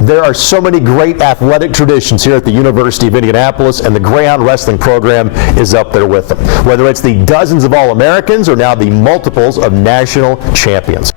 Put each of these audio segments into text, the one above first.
There are so many great athletic traditions here at the University of Indianapolis, and the Greyhound Wrestling program is up there with them. Whether it's the dozens of All-Americans or now the multiples of national champions.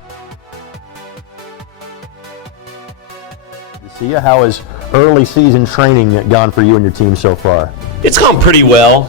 See, how has early season training gone for you and your team so far? It's gone pretty well.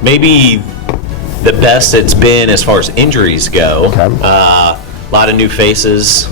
Maybe the best it's been as far as injuries go. Okay. A lot of new faces.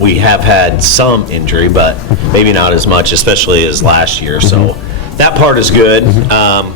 We have had some injury, but maybe not as much, especially as last year. So that part is good.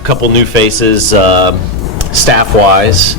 Couple new faces, staff-wise.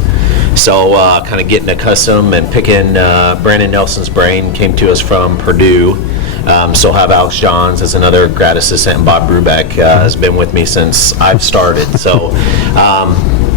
So kind of getting accustomed and picking Brandon Nelson's brain. Came to us from Purdue. So have Alex Johns as another grad assistant, and Bob Brubeck has been with me since I've started. So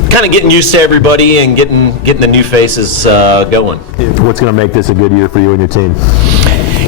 kind of getting used to everybody and getting the new faces going. What's going to make this a good year for you and your team?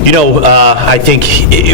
You know, I think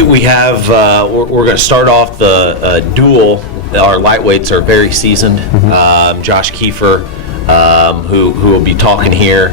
we have, we're going to start off the duel. Our lightweights are very seasoned. Josh Kiefer, who will be talking here.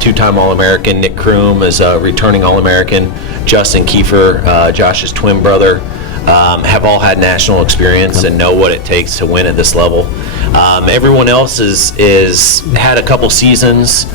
Two-time All-American. Nick Kroom is a returning All-American. Justin Kiefer, Josh's twin brother, have all had national experience and know what it takes to win at this level. Everyone else is had a couple seasons.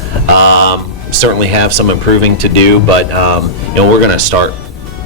Certainly have some improving to do, but you know, we're going to start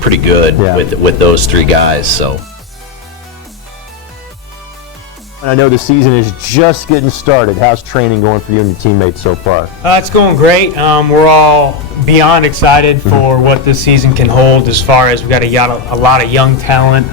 pretty good with those three guys. So. I know the season is just getting started. How's training going for you and your teammates so far? It's going great. We're all beyond excited for what this season can hold. As far as we've got a lot of young talent.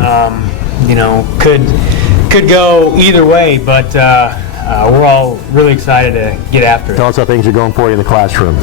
You know, could go either way, but we're all really excited to get after it. Tell us how things are going for you in the classroom.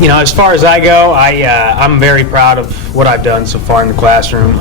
You know, as far as I go, I'm very proud of what I've done so far in the classroom.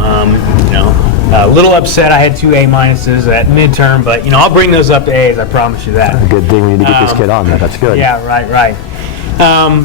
You know, a little upset I had 2 A-minuses at midterm, but you know, I'll bring those up to A's, I promise you that. A good thing we need to get this kid on there. That's good. Yeah, right.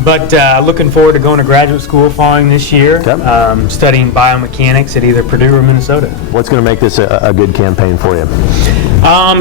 But looking forward to going to graduate school following this year, studying biomechanics at either Purdue or Minnesota. What's going to make this a good campaign for you?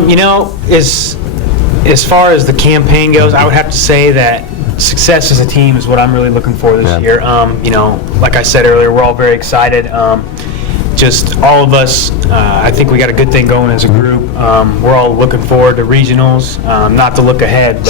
You know, as far as the campaign goes, I would have to say that success as a team is what I'm really looking for this year. You know, like I said earlier, we're all very excited. Just all of us, I think we got a good thing going as a group. We're all looking forward to regionals, not to look ahead,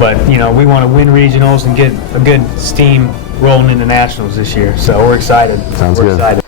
but you know, we want to win regionals and get a good steam rolling into nationals this year. So we're excited. Sounds good. Excited.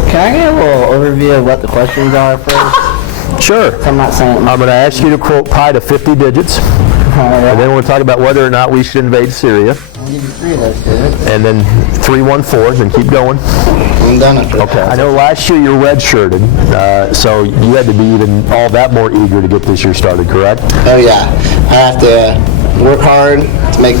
Can I get a little overview of what the questions are first? Sure. I'm not saying. I'm going to ask you to quote pi to 50 digits, and then we'll talk about whether or not we should invade Syria. I'll give you 3 of those digits. And then 3, 1, 4s, and keep going. I'm done after that. Okay. I know last year you redshirted, so you had to be even all that more eager to get this year started, correct? Oh yeah, I have to work hard to make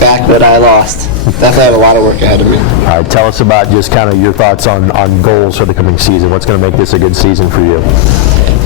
back what I lost. Definitely have a lot of work ahead of me. All right. Tell us about just kind of your thoughts on goals for the coming season. What's going to make this a good season for you?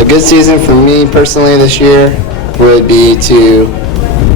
A good season for me personally this year would be to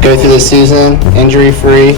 go through the season injury-free.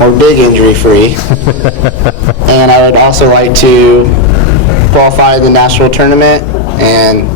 Or big injury-free. And I would also like to qualify the national tournament and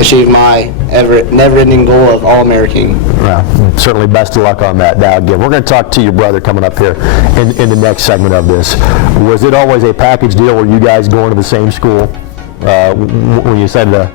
achieve my never-ending goal of All-American. Well, certainly best of luck on that. Now, again, we're going to talk to your brother coming up here in the next segment of this. Was it always a package deal? Were you guys going to the same school when you said to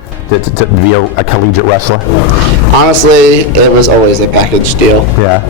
be a collegiate wrestler? Honestly, it was always a package deal. Yeah.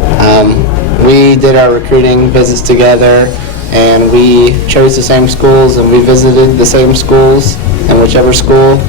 We did our recruiting visits together, and we chose the same schools, and we visited the same schools, and whichever school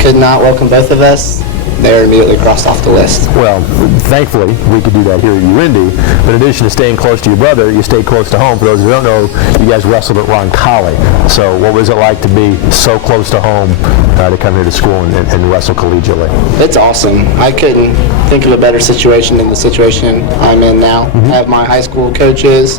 could not welcome both of us, they were immediately crossed off the list. Well, thankfully, we could do that here at UIndy. But in addition to staying close to your brother, you stayed close to home. For those who don't know, you guys wrestled at Roncalli. So what was it like to be so close to home to come here to school and wrestle collegiately? It's awesome. I couldn't think of a better situation than the situation I'm in now. I have my high school coaches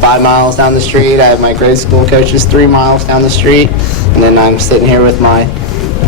5 miles down the street. I have my grade school coaches 3 miles down the street. And then I'm sitting here with my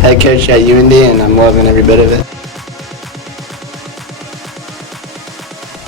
head coach at UIndy, and I'm loving every bit of it.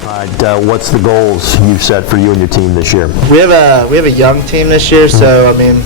All right, what's the goals you've set for you and your team this year? We have a young team this year, so I mean,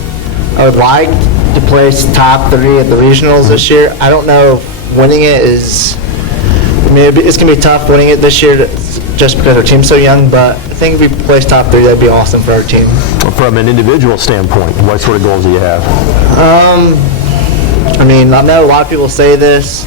I would like to place top 3 at the regionals this year. I don't know if winning it is. I mean, it's gonna be tough winning it this year just because our team's so young, but I think if we place top 3, that'd be awesome for our team. From an individual standpoint, what sort of goals do you have? I mean, I know a lot of people say this,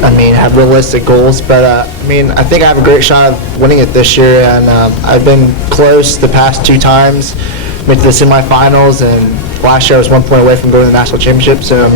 have realistic goals, but I think I have a great shot of winning it this year, and I've been close the past 2 times, made to the semifinals, and last year I was 1 point away from going to the national championship, so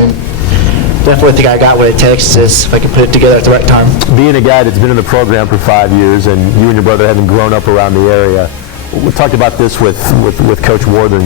definitely think I got what it takes if I can put it together at the right time. Being a guy that's been in the program for 5 years, and you and your brother having grown up around the area, we talked about this with Coach Warden.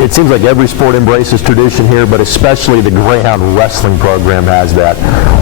It seems like every sport embraces tradition here, but especially the Greyhound Wrestling program has that.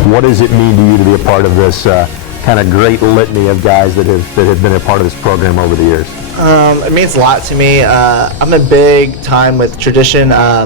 What does it mean to you to be a part of this kind of great litany of guys that have been a part of this program over the years? It means a lot to me. I'm a big time with tradition. I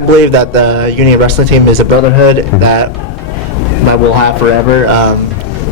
believe that the UIndy Wrestling team is a brotherhood that we'll have forever.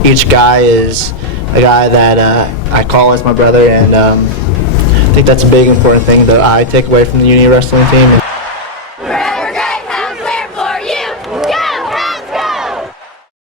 Each guy is a guy that I call as my brother, and I think that's a big important thing that I take away from the UIndy Wrestling team.